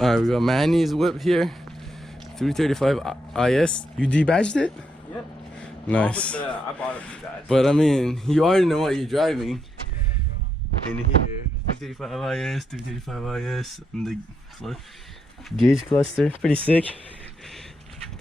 Alright, we got Manny's whip here. 335 IS. You debadged it? Yep. Nice. I bought it debadged. But I mean, you already know what you're driving. In here, 335 IS, 335 IS, and the gauge cluster, pretty sick.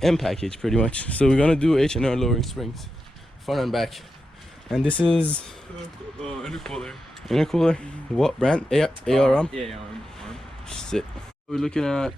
M package, pretty much. So we're gonna do H&R lowering springs, front and back. And this is Intercooler. intercooler. What brand? ARM. Yeah, Sit. We're looking at.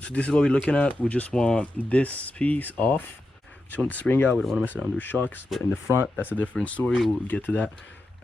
So this is what we're looking at. We just want this piece off. Just want the spring out. We don't want to mess around with shocks. But in the front, that's a different story. We'll get to that.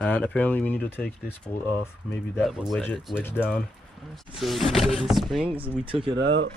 And apparently we need to take this bolt off. Maybe that will wedge down. So these are the springs. We took it out.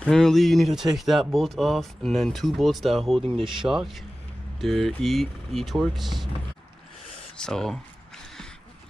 Apparently you need to take that bolt off, and then two bolts that are holding the shock. They're E torques. So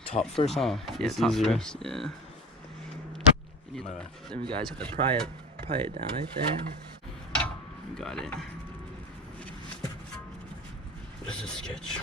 Top first, huh? yeah, It's top easier. first, yeah. Then we guys have to pry it down right there. We got it. This is sketch.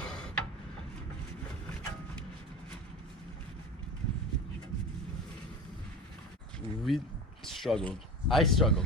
We struggled. I struggled.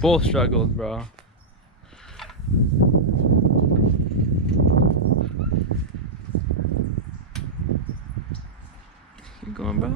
Both struggled, bro. Keep going, bro.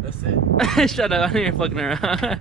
That's it. Shut up, I ain't fucking around.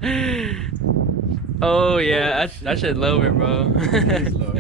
Oh yeah, that shit lower, bro. It is low.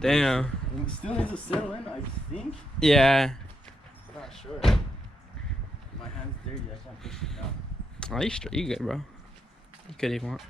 Damn. We still need to settle in, I think. Yeah. I'm not sure. My hand's dirty, I can't push it down. Oh, you straight, you good, bro. You could if you want.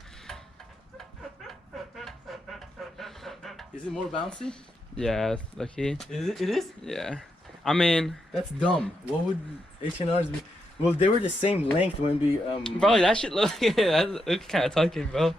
Is it more bouncy? Yeah, lucky. Is it? It is? Yeah. I mean, That's dumb. What would H&R's be? Well, they were the same length when we bro, that shit look that's kind of talking, bro.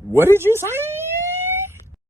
What did you say?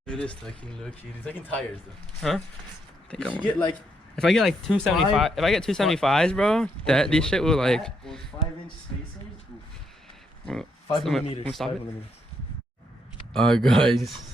It is tucking, low key. It's taking tires though. Huh? You should get like If I get like 275, if I get 275s, bro, that this shit will like. that or 5-inch spacers. Well, 5 let me- millimeters. let me stop 5 it. millimeters. Alright, guys.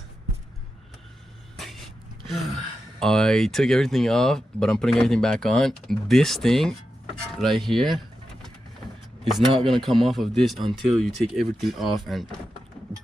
I took everything off, but I'm putting everything back on. This thing right here is not gonna come off of this until you take everything off and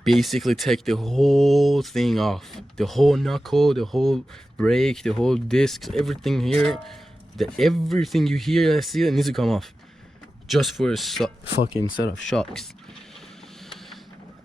basically take the whole thing off. The whole knuckle, the whole brake, the whole disc, everything here. Everything you hear, I see it needs to come off. Just for a fucking set of shocks.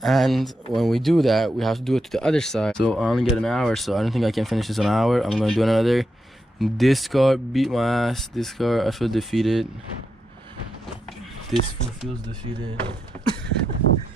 And when we do that, we have to do it to the other side. So I only get an hour, so I don't think I can finish this in an hour. I'm gonna do another. This car beat my ass. This car, I feel defeated. This one feels defeated.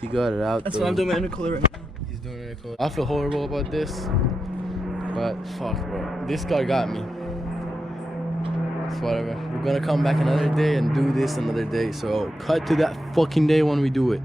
He got it out. That's though. what I'm doing my intercooler right now. He's doing it. Cool. I feel horrible about this, but fuck, bro. This car got me. It's whatever. We're gonna come back another day and do this another day. So cut to that fucking day when we do it.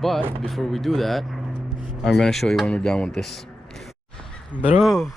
But before we do that, I'm gonna show you when we're done with this. Bro.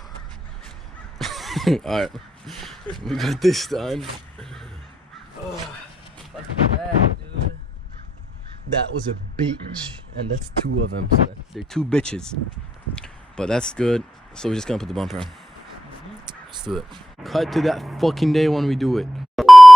Alright. We got this done. Oh, fuck that, dude. That was a bitch. And that's two of them. So they're two bitches. But that's good. So we're just gonna put the bumper on. Let's do it. Cut to that fucking day when we do it.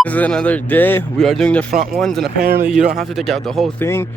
This is another day. We are doing the front ones, and apparently you don't have to take out the whole thing.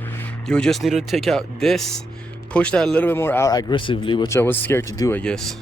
You just need to take out this, push that a little bit more out aggressively, which I was scared to do, I guess.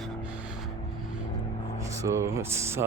So let's see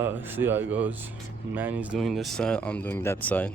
how it goes. Manny's doing this side, I'm doing that side.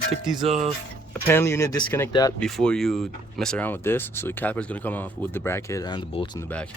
Take these off. Apparently you need to disconnect that before you mess around with this. So the caliper's gonna come off with the bracket and the bolts in the back.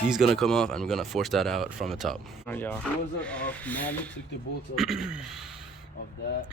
These gonna come off, and we're gonna force that out from the top. Oh yeah. Those are off. Manny took the bolts off of that.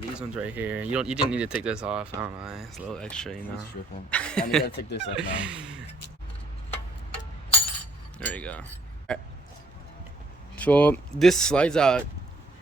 These ones right here. You didn't need to take this off. I don't know. It's a little extra, you know. And you gotta take this off now. There you go. So this slides out,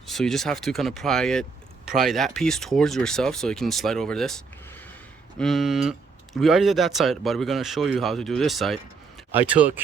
so you just have to kind of pry that piece towards yourself so you can slide over this. We already did that side, but we're gonna show you how to do this side. I took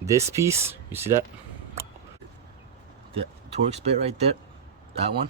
this piece, you see that? The Torx bit right there, that one.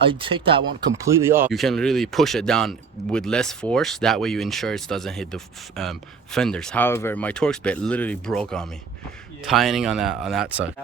I take that one completely off. You can really push it down with less force. That way you ensure it doesn't hit the fenders. However, my Torx bit literally broke on me. Yeah. Tightening on that side.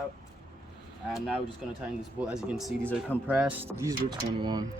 And now we're just gonna tighten this bolt. As you can see, these are compressed. These were 21.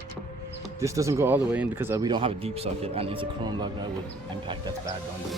This doesn't go all the way in because we don't have a deep socket, and it's a chrome lock that would impact. That's bad. Don't do it.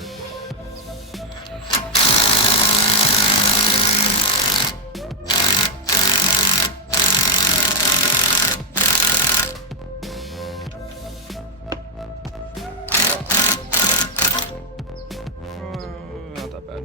Not that bad.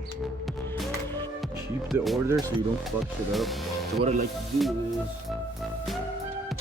Keep the order so you don't fuck shit up. So what I like to do is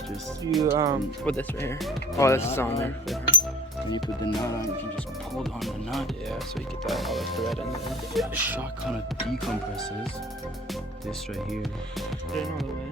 just you put this right here. Oh, this is on there. When you put the nut on, you can just pull on the nut. Yeah, so you get that all the thread in there. The shock kind of decompresses this right here. Put it all the way.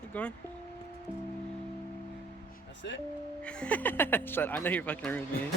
Keep going. That's it? Shut, I know you're fucking with me.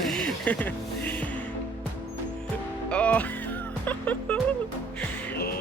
Oh.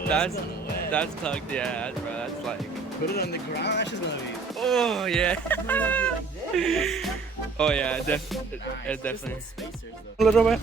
That's tucked, yeah, bro. That's like. Put it on the ground. That's just gonna be. Oh yeah. Oh yeah, it Nice. definitely. Spacers, a little bit.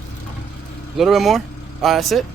A little bit more. Alright, that's it.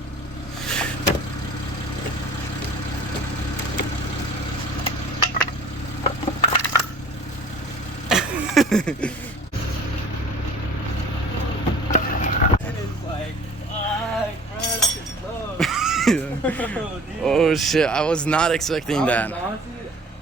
Oh shit, I was not expecting that.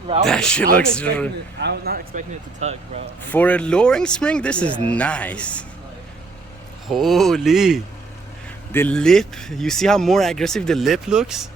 That shit looks. I was not expecting it to tug, bro. For a lowering spring, this is nice. Holy. The lip, you see how more aggressive the lip looks?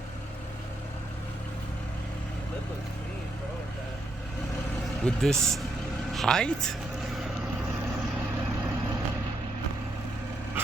The lip looks clean, bro. With this height?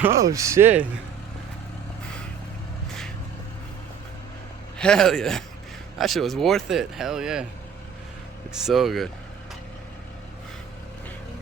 Oh shit. Hell yeah. That shit was worth it. Hell yeah. Looks so good.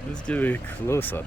Let's give it a close up.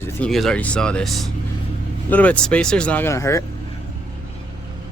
I think you guys already saw this. A little bit spacer's not gonna hurt.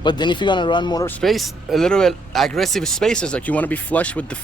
But then if you're gonna run more space, a little bit aggressive spacers, like you wanna be flush with the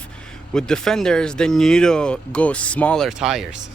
fenders, then you need to go smaller tires.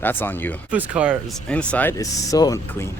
That's on you. This car's inside is so clean.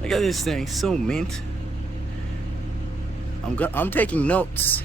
Look at this thing, so mint. I'm taking notes.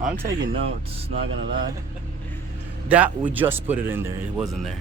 I'm taking notes, not gonna lie. That, we just put it in there, it wasn't there.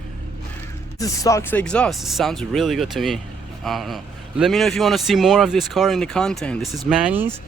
This is stock exhaust, it sounds really good to me. I don't know. Let me know if you want to see more of this car in the content. This is Manny's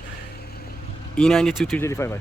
E92 335i.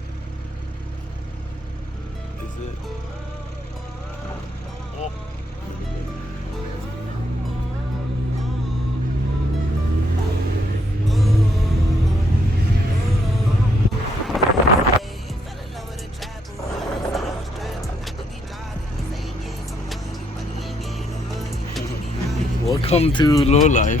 Welcome to low life.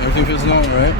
Everything feels normal, right?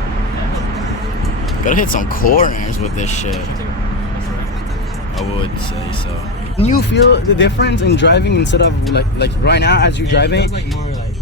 Gotta hit some corners with this shit. I would say so. Can you feel the difference in driving instead of like right now as you're driving? It feels like more like.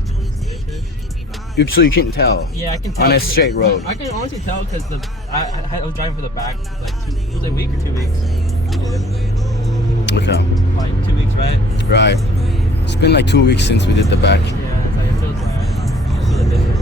So you can't tell? Yeah, I can tell. On a straight road. I can honestly tell because I was driving for the back like it was a week or 2 weeks. Okay. Like 2 weeks, right? Right. It's been like 2 weeks since we did the back. Yeah, it's like it feels like I feel a difference.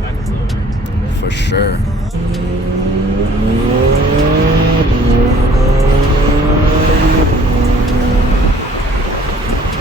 Back is slower. For sure.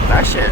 That shit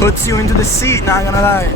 puts you into the seat, not gonna lie.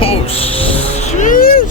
Oh shit!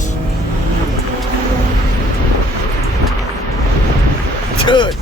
Dude,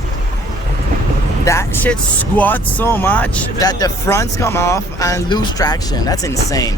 that shit squats so much that the fronts come off and lose traction. That's insane.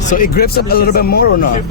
So it grips up a little bit more or not?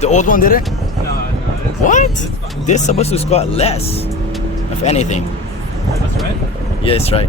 The old one didn't? No. What? This is supposed to squat less, if anything. That's right. Yeah, it's right.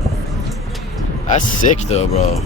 That's sick though, bro.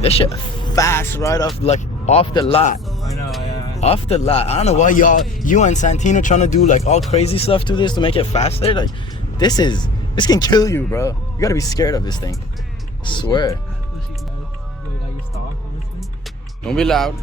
This shit fast right off, like off the lot. I know, yeah. Off the lot. I don't know why you and Santino trying to do like all crazy stuff to this to make it faster. Like, this can kill you, bro. You gotta be scared of this thing. I swear. Don't be loud.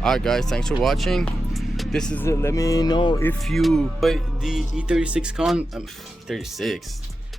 Alright guys, thanks for watching. This is it. Let me know if you the E36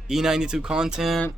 E92 content,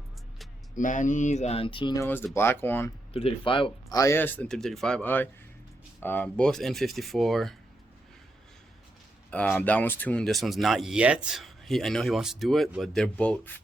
Manny's and Tino's, the black one, 335 IS and 335i, both N54. That one's tuned, this one's not yet. I know he wants to do it, but they're both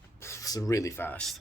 really fast.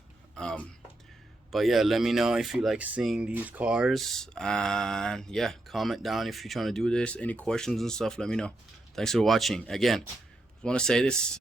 But yeah, let me know if you like seeing these cars, and yeah, comment down if you're trying to do this. Any questions and stuff, let me know. Thanks for watching. Again, I want to say this: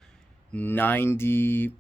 97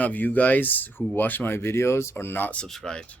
of you guys who watch my videos are not subscribed.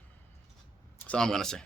That's all I'm gonna say.